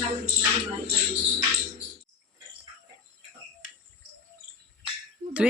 તું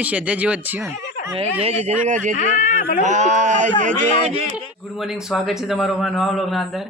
શ્રદ્ધા જેવો જ છે. ગુડ મોર્નિંગ, સ્વાગત છે તમારું અમારા નવા વ્લોગના અંદર.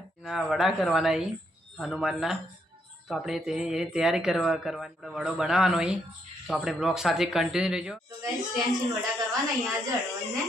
વડા કરવાના અહીં હનુમાનના, તો આપણે એની તૈયારી કરવાની વડો બનાવવાનો અહીં. તો આપણે બ્લોગ સાથે કન્ટિન્યુ રહેજો. તો ગાઈસ ટેન્શન વડા કરવાના અહીંયા જ અડવાને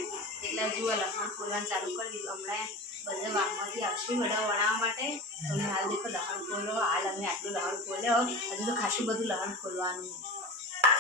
એટલે જુઓ લખણ ખોલવાનું ચાલુ કરી દીધું. હમણાં બધા વાગમાંથી આવશે વડા બનાવવા માટે. તમે હાલ દેખો લખણ ખોલો. હાલ અમે આટલું લખણ ખોલ્યો, હજુ તો ખાસું બધું લખણ ખોલવાનું છે.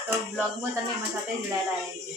તો બ્લોગમાં તમે એમાં સાથે જોડાયેલા રહેજો.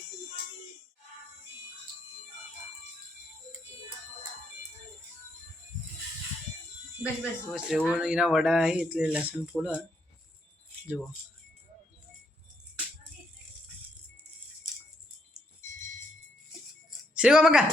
બસ બસ બસ એવું એના વડા આવી એટલે લસણ ફૂલો જુઓ. સેવ મગા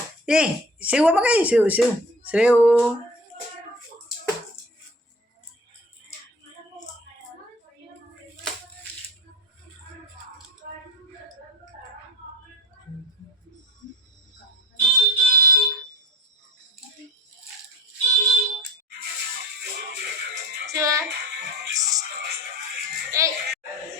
સેવ મગા સેવ સેવ સેવ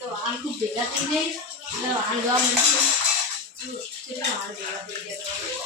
તો આમ ખૂબ ભેગા થઈ જાય એટલે વાહન જવા મળશે. કેટલા વાહન ભેગા થઈ જાય આવ્યો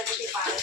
તો તે પાડે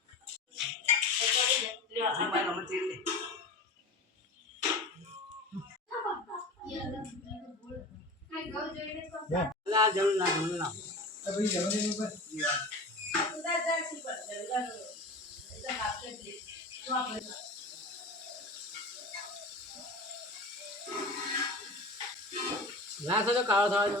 ના થતો કાળો થવા દો.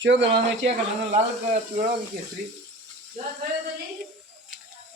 શું કરવાનું છે? કરવાનું લાલ પીળો કે કેસરી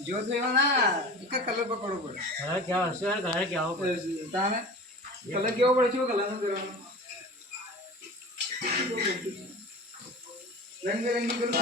જો તો એમાં ના એક કલર પકડવો પડે. કલર કેવો હશે? કલર કેવો પડે? તાને કલર કેવો પડે? શું કલરનું કરવાનું? રંગબેરંગી કરું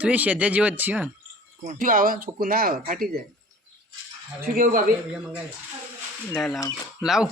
તું શ્રદ્ધા જેવો જ છે. કોણ શું આવે? ચોખ્ખું ના આવે, ફાટી જાય. શું કેવું ભાભી? લાવ લાવ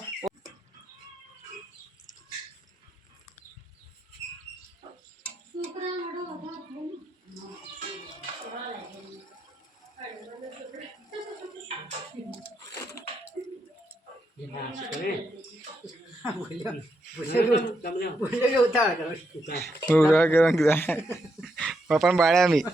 પપ્પા બાળ્યા મી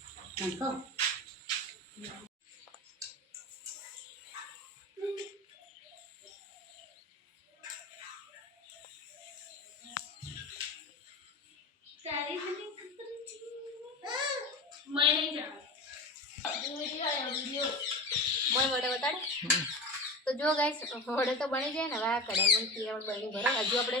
તો જો ગાઈસ વડા તો બની જાય ને. હવે આ કઢાઈમાં ખીરા બની ભરે. હજુ આપણે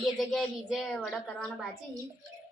બે જગ્યાએ બીજે વડા કરવાના બાકી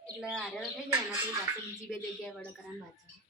એટલે હારે થઈ જાય એનાથી પાછું બીજી બે જગ્યાએ વડા કરવાના બાકી.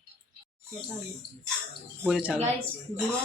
બોલે ચાલો ગાઈસ જુઓ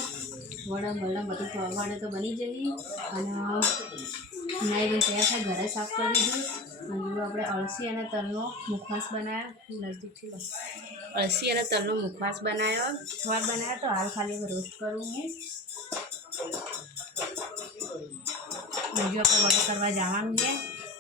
વડા બધું વડા તો બની જવી અને નાઈ તૈયાર થાય. ઘરે સાફ કરી દીધું હજુ આપણે અળસી અને તલનો મુખવાસ બનાવ્યો નજીકથી બસ અળસી અને તલનો મુખવાસ બનાવ્યો સવાર બનાવ્યો તો હાલ ખાલી હવે રોસ્ટ કરું હું હજુ આપણે વડો કરવા જવાનું છે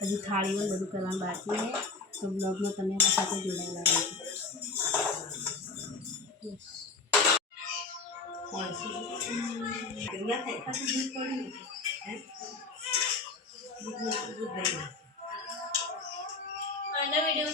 હજુ થાળીઓ બધું કરવાનું બાકી છે તો બ્લોગમાં તમે આ સાથે જોડાયેલા રહેજો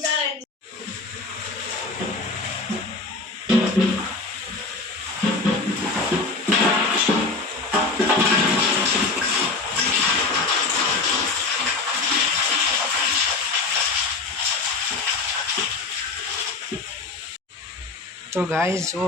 તો ગાઈસ જો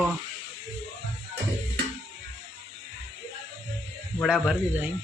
વડા ભરી દીધા અહીં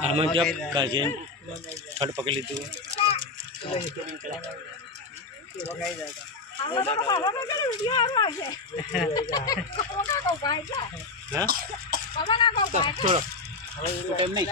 આમાં જબ કાજે ફટ પકડી લીધું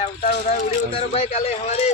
ઉતારો ભાઈ કાલે હવારે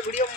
વિડીયો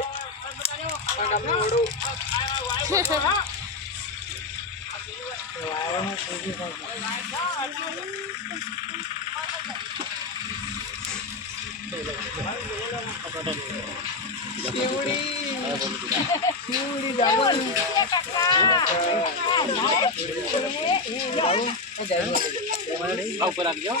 ઉપર આવી જાઓ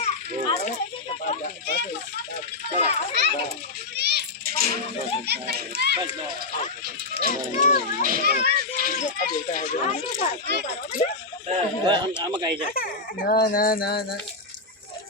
આમાં કાઈ જાય ના ના ના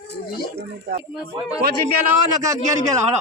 ₹5 લાવો ને કે 11 લાવો હલો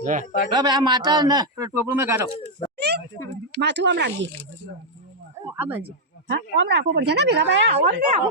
લે હવે આ માતા ને ટોપલું મે કાઢો માથું આમ રાખજે આ બાજુ હા આમ રાખો પડશે ને ભેગા ભાઈ આમ ને આમ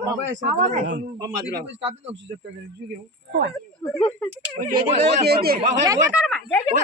માથું રાખો કાપી નાખશું જબ તક શું કેવું કોઈ જે કર માં જય કર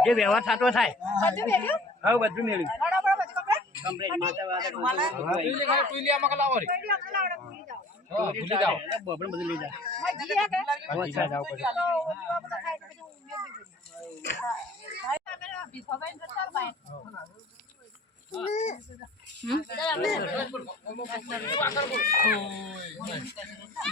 જે વ્યવહાર થતો થાય હવે બધું મેળવ્યું કમ્પ્લીટ માતા બધું લઈ જાઓ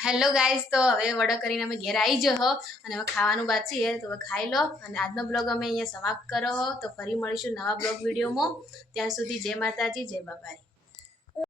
હેલો ગાઈઝ તો હવે વડો કરીને અમે ઘેર આવી જહો અને હવે ખાવાનું બાકી છે તો હવે ખાઈ લો અને આજનો બ્લોગ અમે અહીંયા સમાપ્ત કરો હો તો ફરી મળીશું નવા બ્લોગ વિડીયોમાં ત્યાં સુધી જય માતાજી જય બાપારી